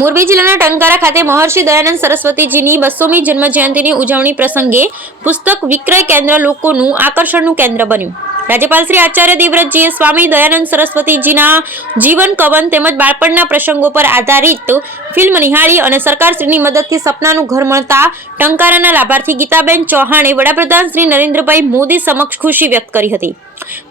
મોરબી જિલ્લાના ટંકારા ખાતે મહર્ષિ દયાનંદ સરસ્વતીજીની 200મી જન્મજયંતિની ઉજવણી પ્રસંગે પુસ્તક વિક્રય કેન્દ્ર લોકોનું આકર્ષણનું કેન્દ્ર બન્યું। રાજ્યપાલ શ્રી આચાર્ય દેવવ્રતજીએ સ્વામી દયાનંદ સરસ્વતીજીના જીવન કવન તેમજ બાળપણના પ્રસંગો પર આધારિત ફિલ્મ નિહાળી અને સરકારશ્રીની મદદથી સપનાનું ઘર મળતા ટંકારાના લાભાર્થી ગીતાબેન ચૌહાણે વડાપ્રધાન શ્રી નરેન્દ્રભાઈ મોદી સમક્ષ ખુશી વ્યક્ત કરી હતી।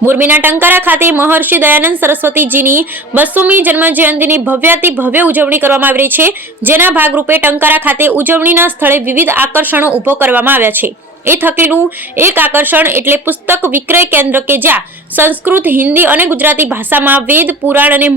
મોરબીના ટંકારા ખાતે મહર્ષિ દયાનંદ સરસ્વતીજીની 200મી જન્મજયંતિની ભવ્યાતિ ભવ્ય ઉજવણી કરવામાં આવી રહી છે, જેના ભાગરૂપે ટંકારા ખાતે ઉજવણીના સ્થળે વિવિધ આકર્ષણો ઊભો કરવામાં આવ્યા છે। એ થકેલું એક આકર્ષણ એટલે પુસ્તક વિક્રય કેન્દ્ર કે જ્યાં સંસ્કૃત, હિન્દી અને ગુજરાતી ભાષામાં વેદ, પુરાણ અને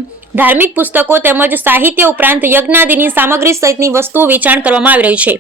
ધાર્મિક પુસ્તકો તેમજ સાહિત્ય ઉપરાંત યજ્ઞાદિની સામગ્રી સહિતની વસ્તુઓ વેચાણ કરવામાં આવી રહી છે।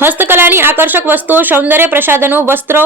હસ્તકલાની આકર્ષક વસ્તુઓ, સૌંદર્ય પ્રસાધનો, વસ્ત્રો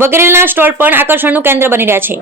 વગેરેના સ્ટોલ પણ આકર્ષણનું કેન્દ્ર બની રહ્યા છે।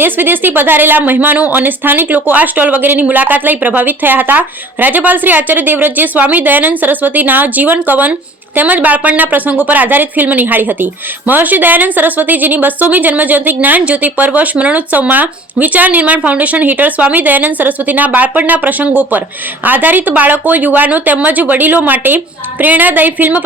દેશ વિદેશથી પધારેલા મહેમાનો અને સ્થાનિક લોકો આ સ્ટોલ વગેરેની મુલાકાત લઈ પ્રભાવિત થયા હતા। રાજ્યપાલ શ્રી આચાર્ય દેવવ્રતજીએ સ્વામી દયાનંદ સરસ્વતીના જીવન કવન તેમજ બાળપણના પ્રસંગો પર આધારિત ફિલ્મ નિહાળી હતી। મહર્ષિ દયાનંદ સરસ્વતીજીની 200મી જન્મજયંતિ જ્ઞાન જ્યોતિ પર્વ સ્મરણોત્સવમાં વિચાર નિર્માણ ફાઉન્ડેશન હેઠળ સ્વામી દયાનંદ સરસ્વતીના બાળપણના પ્રસંગો પર આધારિત બાળકો, યુવાનો તેમજ વડીલો માટે પ્રેરણાદાયી ફિલ્મ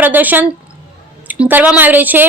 પ્રદર્શન કરવામાં આવી રહી છે।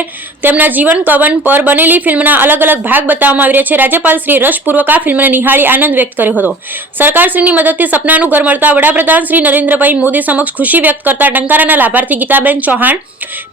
તેમના જીવન કવન પર બનેલી ફિલ્મના અલગ અલગ ભાગ બતાવવામાં આવી રહ્યા છે। રાજ્યપાલ શ્રી રસપૂર્વક આ ફિલ્મને નિહાળી આનંદ વ્યક્ત કર્યો હતો। સરકારશ્રીની મદદથી સપનાનું ઘર મળતા વડાપ્રધાન શ્રી નરેન્દ્રભાઈ મોદી સમક્ષ ખુશી વ્યક્ત કરતા ટંકારાના લાભાર્થી ગીતાબેન ચૌહાણ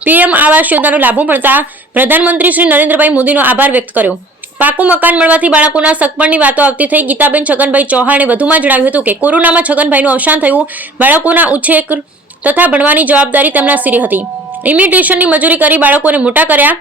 પીએમ આવાસ યોજનાનો લાભો મળતા પ્રધાનમંત્રી શ્રી નરેન્દ્રભાઈ મોદીનો આભાર વ્યક્ત કર્યો। પાકું મકાન મળવાથી બાળકોના સગપણની વાતો આવતી થઈ। ગીતાબેન છગનભાઈ ચૌહાણે વધુમાં જણાવ્યું હતું કે કોરોનામાં છગનભાઈનું અવસાન થયું। બાળકોના ઉછેર તથા ભણવાની જવાબદારી તેમના સિરે હતી। ઇમિગ્રેશનની મજૂરી કરી બાળકોને મોટા કર્યા।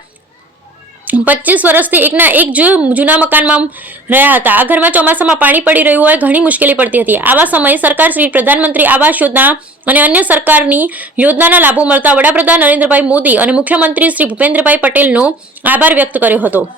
25 વર્ષથી એકના એક જૂના મકાનમાં રહ્યા હતા। આ ઘરમાં ચોમાસામાં પાણી પડી રહ્યું હોય ઘણી મુશ્કેલી પડતી હતી। આવા સમયે સરકાર શ્રી પ્રધાનમંત્રી આવાસ યોજના અને અન્ય સરકારની યોજનાના લાભો મળતા વડાપ્રધાન નરેન્દ્રભાઈ મોદી અને મુખ્યમંત્રી શ્રી ભૂપેન્દ્રભાઈ પટેલનો આભાર વ્યક્ત કર્યો હતો।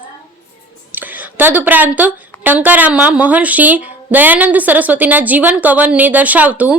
તદુપરાંત ટંકારામાં મહર્ષિ દયાનંદ સરસ્વતીના જીવન કવનને દર્શાવતું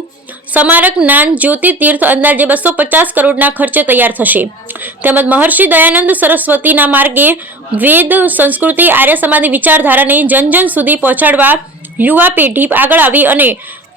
સ્મારક જ્ઞાન જ્યોતિ તીર્થ અંદાજે 250 કરોડના ખર્ચે તૈયાર થશે। તેમજ મહર્ષિ દયાનંદ સરસ્વતીના માર્ગે વેદ, સંસ્કૃતિ, આર્ય સમાજની વિચારધારાને જન જન સુધી પહોંચાડવા યુવા પેઢી આગળ આવી અને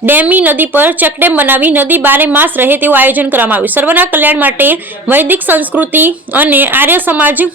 ડેમી નદી પર ચેકડેમ બનાવી નદી બારે માસ રહે તેવું આયોજન કરવામાં આવ્યું। સર્વના કલ્યાણ માટે વૈદિક સંસ્કૃતિ અને આર્ય સમાજ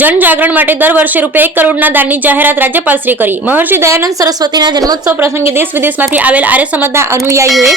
જનજાગરણ માટે દર વર્ષે રૂપિયા 1 કરોડના દાનની જાહેરાત રાજ્યપાલશ્રીએ કરી। મહર્ષિ દયાનંદ સરસ્વતીના જન્મોત્સવ પ્રસંગે દેશ વિદેશમાંથી આવેલ આર્ય સમાજના અનુયાયીઓએ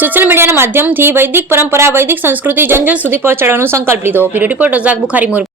સોશિયલ મીડિયાના માધ્યમથી વૈદિક પરંપરા, વૈદિક સંસ્કૃતિ જન જન સુધી પહોંચાડવાનો સંકલ્પ લીધો। Bureau report Razak Bukhari, Morbi.